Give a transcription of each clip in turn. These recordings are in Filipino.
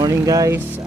Morning guys,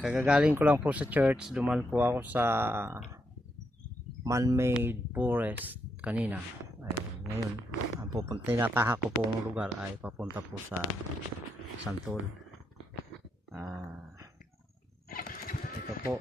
kagagaling ko lang po sa church. Duman po ako sa man-made forest kanina. Ay, ngayon ang tinatahak ko pong lugar ay papunta po sa Santol. Ito po.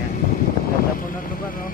Yan. Ganda po ng lugar, no?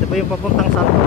Ito po yung papuntang Santol.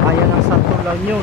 Bayan ng Santol lang yun.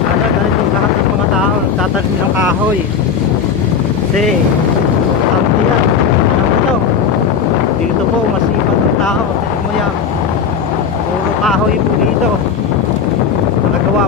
Sana ganito lahat ng mga tao nagtatanim ng kahoy. Kasi kampi yan. Dito po masipag ng tao. Tignan mo yan. Puro kahoy po dito.